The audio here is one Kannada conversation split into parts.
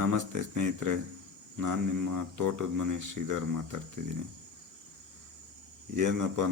ನಮಸ್ತೆ ಸ್ನೇಹಿತರೆ, ನಾನು ನಿಮ್ಮ ತೋಟದ ಮನೆ ಶ್ರೀಧರ್ ಮಾತಾಡ್ತಿದ್ದೀನಿ.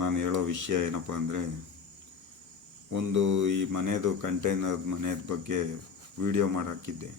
ನಾನು ಹೇಳೋ ವಿಷಯ ಏನಪ್ಪ ಅಂದರೆ, ಈ ಮನೆಯದು ಕಂಟೈನರ್ ಮನೆಯದ ಬಗ್ಗೆ ವಿಡಿಯೋ ಮಾಡಾಕಿದ್ದೆ.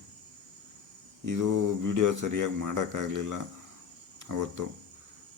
ಇದು ವಿಡಿಯೋ ಸರಿಯಾಗಿ ಮಾಡೋಕ್ಕಾಗಲಿಲ್ಲ. ಅವತ್ತು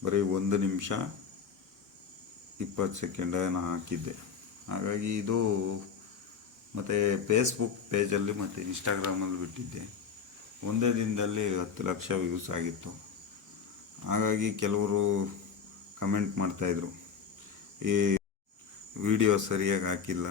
ಬರೀ 1 ನಿಮಿಷ 20 ಸೆಕೆಂಡ್ ನಾನು ಹಾಕಿದ್ದೆ. ಹಾಗಾಗಿ ಇದು ಮತ್ತು ಫೇಸ್ಬುಕ್ ಪೇಜಲ್ಲಿ ಮತ್ತು ಇನ್ಸ್ಟಾಗ್ರಾಮಲ್ಲಿ ಬಿಟ್ಟಿದ್ದೆ. ಒಂದೇ ದಿನದಲ್ಲಿ 10 ಲಕ್ಷ ವ್ಯೂಸ್ ಆಗಿತ್ತು. ಹಾಗಾಗಿ ಕೆಲವರು ಕಮೆಂಟ್ ಮಾಡ್ತಾಯಿದ್ರು, ಈ ವಿಡಿಯೋ ಸರಿಯಾಗಿ ಹಾಕಿಲ್ಲ,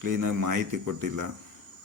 ಕ್ಲೀನಾಗಿ ಮಾಹಿತಿ ಕೊಟ್ಟಿಲ್ಲ,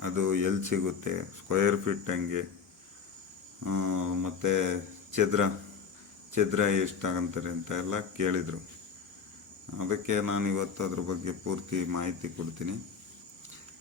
ಅದು ಎಲ್ಲಿ ಸಿಗುತ್ತೆ, ಸ್ಕ್ವೇರ್ ಫೀಟ್ ಹಂಗೆ, ಮತ್ತು ಚದರ ಎಷ್ಟಾಗಂತಾರೆ ಅಂತ ಎಲ್ಲ ಕೇಳಿದರು. ಅದಕ್ಕೆ ನಾನು ಇವತ್ತು ಅದ್ರ ಬಗ್ಗೆ ಪೂರ್ತಿ ಮಾಹಿತಿ ಕೊಡ್ತೀನಿ.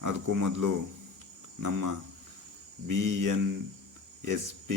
ಅದಕ್ಕೂ ಮೊದಲು ನಮ್ಮ BNSP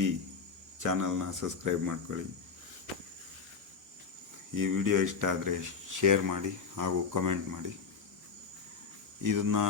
ಚಾನಲ್ನ ಸಬ್ಸ್ಕ್ರೈಬ್ ಮಾಡ್ಕೊಳ್ಳಿ. ಈ ವಿಡಿಯೋ ಇಷ್ಟ ಆದರೆ ಶೇರ್ ಮಾಡಿ ಹಾಗೂ ಕಮೆಂಟ್ ಮಾಡಿ. ಇದನ್ನು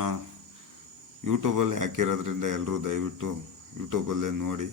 ಯೂಟ್ಯೂಬಲ್ಲಿ ಹಾಕಿರೋದ್ರಿಂದ ಎಲ್ಲರೂ ದಯವಿಟ್ಟು ಯೂಟ್ಯೂಬಲ್ಲೇ ನೋಡಿ.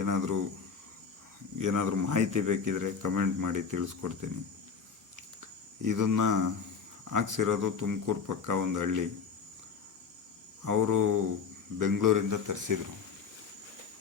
ಏನಾದರೂ ಮಾಹಿತಿ ಬೇಕಿದ್ರೆ ಕಮೆಂಟ್ ಮಾಡಿ ತಿಳಿಸ್ಕೊಡ್ತೀನಿ. ಇದನ್ನು ಹಾಕ್ಸಿರೋದು ತುಮಕೂರು ಪಕ್ಕ ಒಂದು ಹಳ್ಳಿ. ಅವರು ಬೆಂಗಳೂರಿಂದ ತರಿಸಿದ್ರು.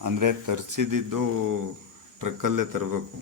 ಅಂದರೆ ತರಿಸಿದ್ದು ಟ್ರಕ್ಕಲ್ಲೇ ತರಬೇಕು.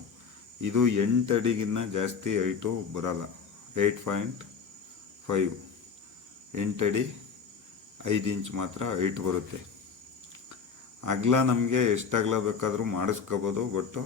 ಇದು 8 ಅಡಿಗಿನ್ನ ಜಾಸ್ತಿ ಹೈಟು ಬರಲ್ಲ. 8.5 8 ಅಡಿ 5 ಇಂಚ್ ಮಾತ್ರ ಹೈಟ್ ಬರುತ್ತೆ. ಅಗಲ ನಮಗೆ ಎಷ್ಟು ಅಗಲ ಬೇಕಾದರೂ ಮಾಡಿಸ್ಕೋಬೋದು. ಬಟ್ಟು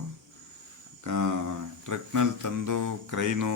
ಟ್ರಕ್ನಲ್ಲಿ ತಂದು ಕ್ರೈನು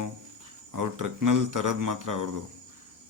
ಅವ್ರು ಟ್ರಕ್ನಲ್ಲಿ ತರೋದು ಮಾತ್ರ ಅವ್ರದ್ದು.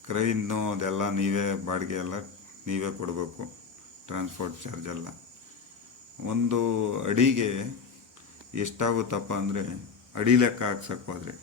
ಕ್ರೈನು ಅದೆಲ್ಲ ಬಾಡಿಗೆ ಎಲ್ಲ ನೀವೇ ಕೊಡಬೇಕು, ಟ್ರಾನ್ಸ್ಪೋರ್ಟ್ ಚಾರ್ಜ್ ಎಲ್ಲ. ಒಂದು ಅಡಿಗೆ ಎಷ್ಟಾಗುತ್ತಪ್ಪ ಅಂದರೆ, ಅಡಿ ಲೆಕ್ಕ ಹಾಕ್ಸೋಕ್ಕೋದ್ರೆ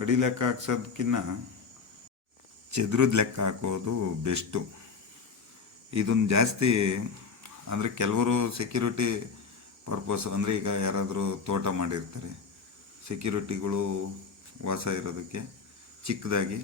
ಅಡಿ ಲೆಕ್ಕ ಹಾಕ್ಸೋದಕ್ಕಿಂತ ಚದುರದ ಲೆಕ್ಕ ಹಾಕೋದು ಬೆಸ್ಟು. ಇದನ್ನು ಜಾಸ್ತಿ ಅಂದರೆ ಕೆಲವರು ಸೆಕ್ಯೂರಿಟಿ ಪರ್ಪಸ್, ಅಂದರೆ ಈಗ ಯಾರಾದರೂ ತೋಟ ಮಾಡಿರ್ತಾರೆ, ಸೆಕ್ಯೂರಿಟಿಗಳು ವಾಸ ಇರೋದಕ್ಕೆ ಚಿಕ್ಕದಾಗಿ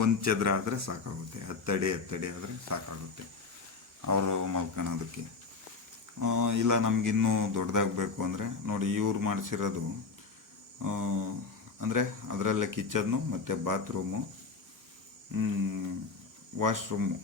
1 ಚದರ ಆದರೆ ಸಾಕಾಗುತ್ತೆ. 10 ಅಡಿ ಆದರೆ ಸಾಕಾಗುತ್ತೆ ಅವರು ಮಲ್ಕೊಳ್ಳೋದಕ್ಕೆ. ಇಲ್ಲ ನಮಗಿನ್ನೂ ದೊಡ್ಡದಾಗಬೇಕು ಅಂದರೆ ನೋಡಿ, ಇವ್ರು ಮಾಡಿಸಿರೋದು ಅಂದರೆ ಅದರಲ್ಲೇ ಕಿಚನ್ನು ಮತ್ತು ಬಾತ್ರೂಮು, ವಾಶ್ರೂಮು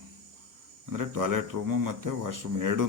ಅಂದರೆ ಟಾಯ್ಲೆಟ್ ರೂಮು ಮತ್ತು ವಾಶ್ರೂಮ್ ಎರಡೂ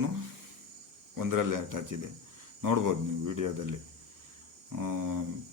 ಒಂದರಲ್ಲೇ ಅಟ್ಯಾಚ್ ಇದೆ. ನೋಡ್ಬೋದು ನೀವು ವಿಡಿಯೋದಲ್ಲಿ,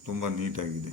ತುಂಬ ನೀಟಾಗಿದೆ.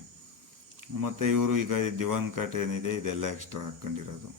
ಮತ್ತು ಇವರು ಈಗ ದಿವಾನ್ ಕಾಟ್ ಏನಿದೆ ಇದೆಲ್ಲ ಎಕ್ಸ್ಟ್ರಾ ಹಾಕ್ಕೊಂಡಿರೋದು.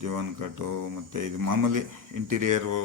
ದಿವಾನ್ ಕಾಟು ಮತ್ತು ಇದು ಮಾಮೂಲಿ ಇಂಟೀರಿಯರು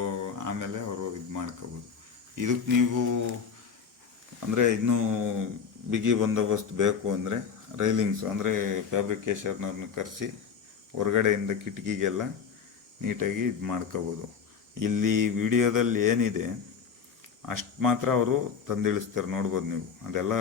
ಆಮೇಲೆ ಅವರು ಇದು ಮಾಡ್ಕೋಬೋದು. ಇದಕ್ಕೆ ನೀವು ಅಂದರೆ ಇನ್ನೂ ಬಿಗಿ ಬಂದೋಬಸ್ತ್ ಬೇಕು ಅಂದರೆ ರೈಲಿಂಗ್ಸು ಅಂದರೆ ಫ್ಯಾಬ್ರಿಕೇಷನ್ನವ್ರನ್ನ ಕರೆಸಿ ಹೊರಗಡೆಯಿಂದ ಕಿಟಕಿಗೆಲ್ಲ ನೀಟಾಗಿ ಇದು ಮಾಡ್ಕೋಬೋದು. ಇಲ್ಲಿ ವಿಡಿಯೋದಲ್ಲಿ ಏನಿದೆ ಅಷ್ಟು ಮಾತ್ರ ಅವರು ತಂದಿಳಿಸ್ತಾರೆ, ನೋಡ್ಬೋದು ನೀವು. ಅದೆಲ್ಲ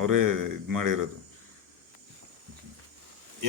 ಅವರೇ ಇದು ಮಾಡಿರೋದು.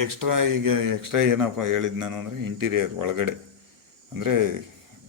ಎಕ್ಸ್ಟ್ರಾ ಏನಪ್ಪ ಹೇಳಿದ್ದು ನಾನು ಅಂದರೆ, ಇಂಟೀರಿಯರ್ ಒಳಗಡೆ ಅಂದರೆ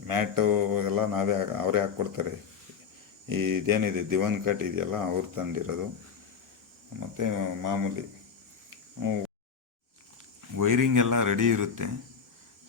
ಮ್ಯಾಟು ಎಲ್ಲ ಅವರೇ ಹಾಕ್ಕೊಡ್ತಾರೆ. ಇದೇನಿದೆ ದಿವಾನ್ ಕಟ್ ಇದೆಯಲ್ಲ ಅವ್ರು ತಂದಿರೋದು. ಮತ್ತು ಮಾಮೂಲಿ ವೈರಿಂಗ್ ಎಲ್ಲ ರೆಡಿ ಇರುತ್ತೆ.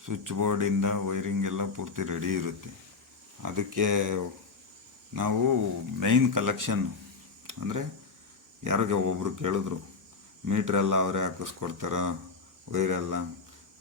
ಸ್ವಿಚ್ ಬೋರ್ಡಿಂದ ವೈರಿಂಗ್ ಎಲ್ಲ ಪೂರ್ತಿ ರೆಡಿ ಇರುತ್ತೆ. ಅದಕ್ಕೆ ನಾವು ಮೈನ್ ಕಲೆಕ್ಷನ್ ಅಂದರೆ ಯಾರಿಗೆ ಒಬ್ಬರು ಕೇಳಿದ್ರು, ಮೀಟ್ರೆಲ್ಲ ಅವರೇ ಹಾಕಿಸ್ಕೊಡ್ತಾರ ವೈರೆಲ್ಲ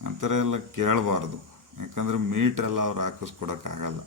ಆ ಥರ ಎಲ್ಲ ಕೇಳಬಾರ್ದು. ಯಾಕಂದರೆ ಮೀಟ್ರೆಲ್ಲ ಅವ್ರು ಹಾಕಿಸ್ಕೊಡೋಕ್ಕಾಗಲ್ಲ.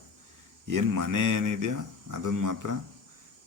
ಏನು ಮನೆ ಏನಿದೆಯೋ ಅದನ್ನು ಮಾತ್ರ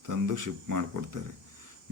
ತಂದು ಶಿಫ್ಟ್ ಮಾಡಿಕೊಡ್ತಾರೆ.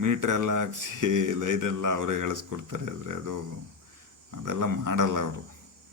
ಮೀಟ್ರೆಲ್ಲ ಹಾಕ್ಸಿ ಲೈನೆಲ್ಲ ಅವರೇ ಎಳಿಸ್ಕೊಡ್ತಾರೆ ಆದರೆ ಅದೆಲ್ಲ ಮಾಡಲ್ಲ ಅವರು.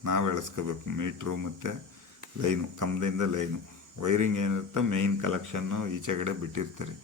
ನಾವು ಎಳಿಸ್ಕೋಬೇಕು ಮೀಟ್ರು ಮತ್ತು ಲೈನು, ಕಂಬದಿಂದ ಲೈನು. ವೈರಿಂಗ್ ಏನಿರುತ್ತೆ ಮೇಯ್ನ್ ಕಲೆಕ್ಷನ್ನು ಈಚೆ ಕಡೆ ಬಿಟ್ಟಿರ್ತಾರೆ,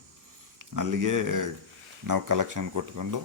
ಅಲ್ಲಿಗೆ ನಾವು ಕಲೆಕ್ಷನ್ ಕೊಟ್ಕೊಂಡು.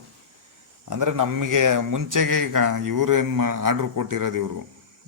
ಅಂದರೆ ನಮಗೆ ಮುಂಚೆಗೆ ಈಗ ಇವ್ರೇನು ಆರ್ಡ್ರ್ ಕೊಟ್ಟಿರೋದು, ಇವರು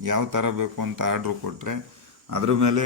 ಯಾವ ಥರ ಬೇಕು ಅಂತ ಆರ್ಡ್ರ್ ಕೊಟ್ಟರೆ ಅದ್ರ ಮೇಲೆ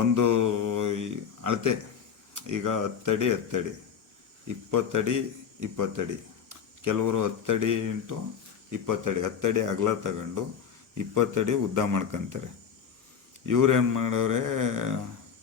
ಒಂದು ಅಳತೆ. ಈಗ 10 ಅಡಿ 10 ಅಡಿ 20 ಅಡಿ 20 ಅಡಿ, ಕೆಲವರು 10 ಅಡಿ ಇಂಟು 20 ಅಡಿ 10 ಅಡಿ ಅಗಲ ತಗೊಂಡು 20 ಅಡಿ ಉದ್ದ ಮಾಡ್ಕೊತಾರೆ. ಇವ್ರೇನು ಮಾಡೋರೆ,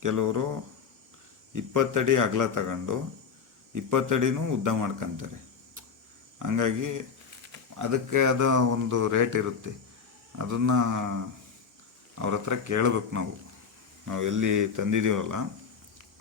ಕೆಲವರು 20 ಅಡಿ ಅಗಲ ತಗೊಂಡು 20 ಅಡಿನೂ ಉದ್ದ ಮಾಡ್ಕೊತಾರೆ. ಹಂಗಾಗಿ ಅದಕ್ಕೆ ಒಂದು ರೇಟ್ ಇರುತ್ತೆ. ಅದನ್ನು ಅವ್ರ ಹತ್ರ ಕೇಳಬೇಕು ನಾವು. ನಾವು ಎಲ್ಲಿ ತಂದಿದ್ದೀವಲ್ಲ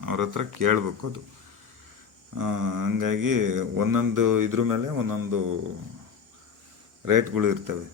ಅವ್ರ ಹತ್ರ ಕೇಳಬೇಕು ಅದು. ಹಂಗಾಗಿ ಒಂದೊಂದು ಇದ್ರ ಮೇಲೆ ಒಂದೊಂದು ರೇಟ್ಗಳು ಇರ್ತವೆ.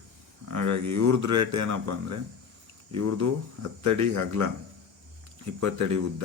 ಹಾಗಾಗಿ ಇವ್ರದ್ದು ರೇಟ್ ಏನಪ್ಪ ಅಂದರೆ, ಇವ್ರದ್ದು 10 ಅಡಿ ಅಗಲ, 20 ಅಡಿ ಉದ್ದ.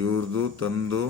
ಇವ್ರದ್ದು ತಂದು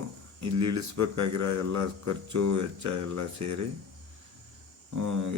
ಇಲ್ಲಿ ಇಳಿಸ್ಬೇಕಾಗಿರೋ ಎಲ್ಲ ಖರ್ಚು ವೆಚ್ಚ ಎಲ್ಲ ಸೇರಿ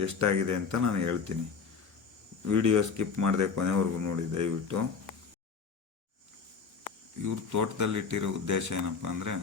ಎಷ್ಟಾಗಿದೆ ಅಂತ ನಾನು ಹೇಳ್ತೀನಿ. ವಿಡಿಯೋ ಸ್ಕಿಪ್ ಮಾಡದೆ ಕೊನೆವರೆಗೂ ನೋಡಿ ದಯವಿಟ್ಟು. ಇವ್ರ ತೋಟದಲ್ಲಿಟ್ಟಿರೋ ಉದ್ದೇಶ ಏನಪ್ಪ ಅಂದರೆ,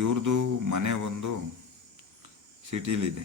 ಇವ್ರದ್ದು ಮನೆ ಒಂದು ಸಿಟಿಲಿದೆ.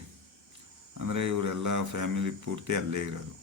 ಅಂದರೆ ಇವರೆಲ್ಲ ಫ್ಯಾಮಿಲಿ ಪೂರ್ತಿ ಅಲ್ಲೇ ಇರೋದು.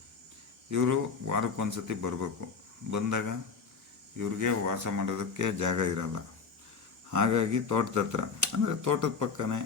ಇವರು ವಾರಕ್ಕೊಂದ್ಸತಿ ಬರಬೇಕು. ಬಂದಾಗ ಇವ್ರಿಗೆ ವಾಸ ಮಾಡೋದಕ್ಕೆ ಜಾಗ ಇರಲ್ಲ. ಹಾಗಾಗಿ ತೋಟದ ಹತ್ರ, ಅಂದರೆ ತೋಟದ ಪಕ್ಕನೇ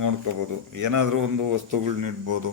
ನೋಡ್ಕೋಬೋದು. ಏನಾದರೂ ಒಂದು ವಸ್ತುಗಳನ್ನಿಡ್ಬೋದು.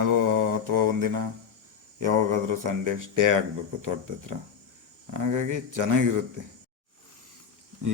ಅದು ಅಥವಾ ಒಂದಿನ ಯಾವಾಗಾದರೂ ಸಂಡೇ ಸ್ಟೇ ಆಗಬೇಕು ತೋಟದ ಹತ್ರ. ಹಾಗಾಗಿ ಚೆನ್ನಾಗಿರುತ್ತೆ.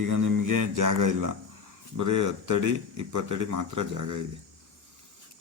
ಈಗ ನಿಮಗೆ ಜಾಗ ಇಲ್ಲ, ಬರೀ 10 ಅಡಿ 20 ಅಡಿ ಮಾತ್ರ ಜಾಗ ಇದೆ.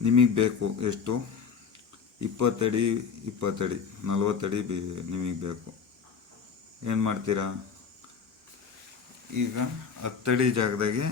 ನಿಮಗೆ ಬೇಕು ಎಷ್ಟು? 20 ಅಡಿ 20 ಅಡಿ 40 ಅಡಿ ನಿಮಗೆ ಬೇಕು. ಏನು ಮಾಡ್ತೀರಾ? ಈಗ 10 ಅಡಿ ಜಾಗದಾಗೆ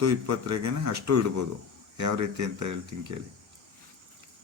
10-20 ಅಷ್ಟು ಇಡ್ಬೋದು. ಯಾವ ರೀತಿ ಅಂತ ಹೇಳ್ತೀನಿ ಕೇಳಿ.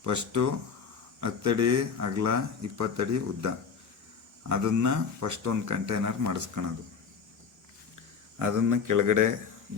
ಫಸ್ಟು 10 ಅಡಿ ಅಗಲ 20 ಅಡಿ ಉದ್ದ, ಅದನ್ನು ಫಸ್ಟ್ ಒಂದು ಕಂಟೈನರ್ ಮಾಡಿಸ್ಕೊಳೋದು. ಅದನ್ನು ಕೆಳಗಡೆ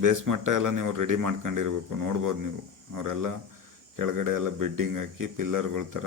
ಬೇಸ್ಮಟ್ಟ ಎಲ್ಲ ನೀವು ರೆಡಿ ಮಾಡ್ಕೊಂಡಿರ್ಬೇಕು. ನೋಡ್ಬೋದು ನೀವು, ಅವರೆಲ್ಲ ಕೆಳಗಡೆ ಎಲ್ಲ ಬೆಡ್ಡಿಂಗ್ ಹಾಕಿ ಪಿಲ್ಲರ್ಗಳ ಥರ,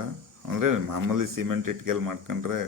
ಅಂದರೆ ಮಾಮೂಲಿ ಸಿಮೆಂಟ್ ಇಟ್ಕೆಲ್ಲಿ ಮಾಡ್ಕೊಂಡ್ರೆ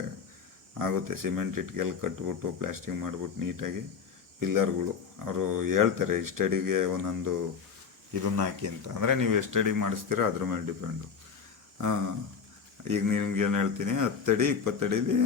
ಆಗುತ್ತೆ. ಸಿಮೆಂಟ್ ಇಟ್ಕೆಲ್ಲಿ ಕಟ್ಬಿಟ್ಟು ಪ್ಲಾಸ್ಟಿಂಗ್ ಮಾಡಿಬಿಟ್ಟು ನೀಟಾಗಿ ಪಿಲ್ಲರ್ಗಳು ಅವರು ಹೇಳ್ತಾರೆ ಇಷ್ಟಡಿಗೆ ಒಂದೊಂದು ಇದನ್ನ ಹಾಕಿ ಅಂತ. ಅಂದರೆ ನೀವು ಎಷ್ಟಡಿ ಮಾಡಿಸ್ತೀರೋ ಅದ್ರ ಮೇಲೆ ಡಿಪೆಂಡು. ಈಗ ನಿಮ್ಗೆ ಏನು ಹೇಳ್ತೀನಿ, 10 ಅಡಿ 20 ಅಡಿಲಿ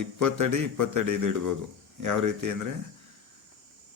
20 ಅಡಿ 20 ಅಡಿ ಇದು ಇಡ್ಬೋದು. ಯಾವ ರೀತಿ ಅಂದರೆ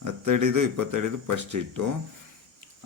10 ಅಡಿದು 20 ಅಡಿದು ಫಸ್ಟ್ ಇಟ್ಟು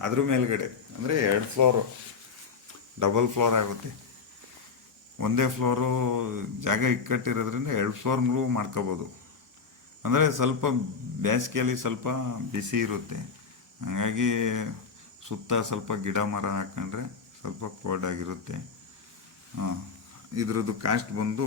ಅದ್ರ ಮೇಲ್ಗಡೆ, ಅಂದರೆ 2 ಫ್ಲೋರು ಡಬಲ್ ಫ್ಲೋರ್ ಆಗುತ್ತೆ. ಒಂದೇ ಫ್ಲೋರು ಜಾಗ ಇಕ್ಕಟ್ಟಿರೋದ್ರಿಂದ 2 ಫ್ಲೋರ್ಗಳು ಮಾಡ್ಕೋಬೋದು. ಅಂದರೆ ಸ್ವಲ್ಪ ಬೇಸಿಗೆಯಲ್ಲಿ ಸ್ವಲ್ಪ ಬಿಸಿ ಇರುತ್ತೆ. ಹಾಗಾಗಿ ಸುತ್ತ ಸ್ವಲ್ಪ ಗಿಡ ಮರ ಹಾಕೊಂಡ್ರೆ ಸ್ವಲ್ಪ ಕೋಲ್ಡ್ ಆಗಿರುತ್ತೆ. ಇದ್ರದ್ದು ಕಾಸ್ಟ್ ಬಂದು,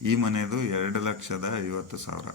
ಈ ಮನೆಯದು 2,50,000.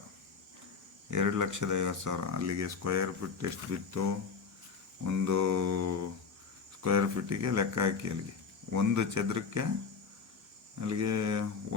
2,50,000. ಅಲ್ಲಿಗೆ ಸ್ಕ್ವೇರ್ ಫೀಟ್ ಎಷ್ಟು ಬಿತ್ತು, ಒಂದು ಸ್ಕ್ವೇರ್ ಫೀಟಿಗೆ ಲೆಕ್ಕ ಹಾಕಿ ಅಲ್ಲಿಗೆ ಒಂದು ಚದರಕ್ಕೆ ಅಲ್ಲಿಗೆ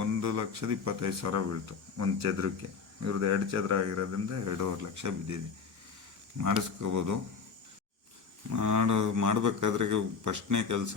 1,25,000 ಬೀಳ್ತು ಒಂದು ಚದರಕ್ಕೆ. ಇವ್ರದ್ದು 2 ಚದರ ಆಗಿರೋದ್ರಿಂದ 2.5 ಲಕ್ಷ ಬಿದ್ದಿದೆ. ಮಾಡಿಸ್ಕೋಬೋದು. ಮಾಡಬೇಕಾದ್ರೆ ಫಸ್ಟ್ನೇ ಕೆಲಸ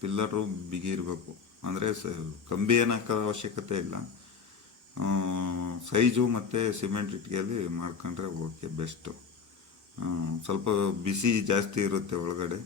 ಪಿಲ್ಲರು ಬಿಗಿ ಇರಬೇಕು. ಅಂದರೆ ಕಂಬಿ ಏನಕ್ಕೆ ಅವಶ್ಯಕತೆ ಇಲ್ಲ, ಸೈಜು ಮತ್ತು ಸಿಮೆಂಟ್ ಇಟ್ಕೆಯಲ್ಲಿ ಮಾಡ್ಕೊಂಡ್ರೆ ಓಕೆ ಬೆಸ್ಟು. ಸ್ವಲ್ಪ ಬಿಸಿ ಜಾಸ್ತಿ ಇರುತ್ತೆ ಒಳಗಡೆ,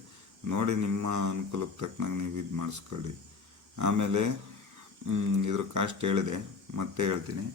ನೋಡಿ ನಿಮ್ಮ ಅನುಕೂಲಕ್ಕೆ ತಕ್ಕನಾಗ ನೀವು ಇದು ಮಾಡಿಸ್ಕೊಳ್ಳಿ. ಆಮೇಲೆ ಇದ್ರ ಕಾಸ್ಟ್ ಹೇಳಿದೆ, ಮತ್ತೆ ಹೇಳ್ತೀನಿ.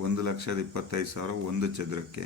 1,25,000 ಒಂದು ಚದರಕ್ಕೆ.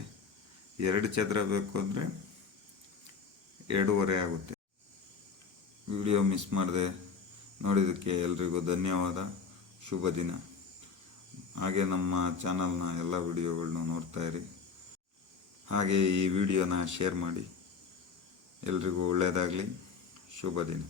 2 ಚದರ ಬೇಕು ಅಂದರೆ 2.5 ಆಗುತ್ತೆ. ವಿಡಿಯೋ ಮಿಸ್ ಮಾಡಿದೆ ನೋಡಿದ್ದಕ್ಕೆ ಎಲ್ರಿಗೂ ಧನ್ಯವಾದ. ಶುಭ ದಿನ. ಹಾಗೆ ನಮ್ಮ ಚಾನಲ್ನ ಎಲ್ಲ ವಿಡಿಯೋಗಳನ್ನೂ ನೋಡ್ತಾ ಇರಿ. ಹಾಗೆ ಈ ವಿಡಿಯೋನ ಶೇರ್ ಮಾಡಿ. ಎಲ್ರಿಗೂ ಒಳ್ಳೆಯದಾಗಲಿ. ಶುಭ ದಿನ.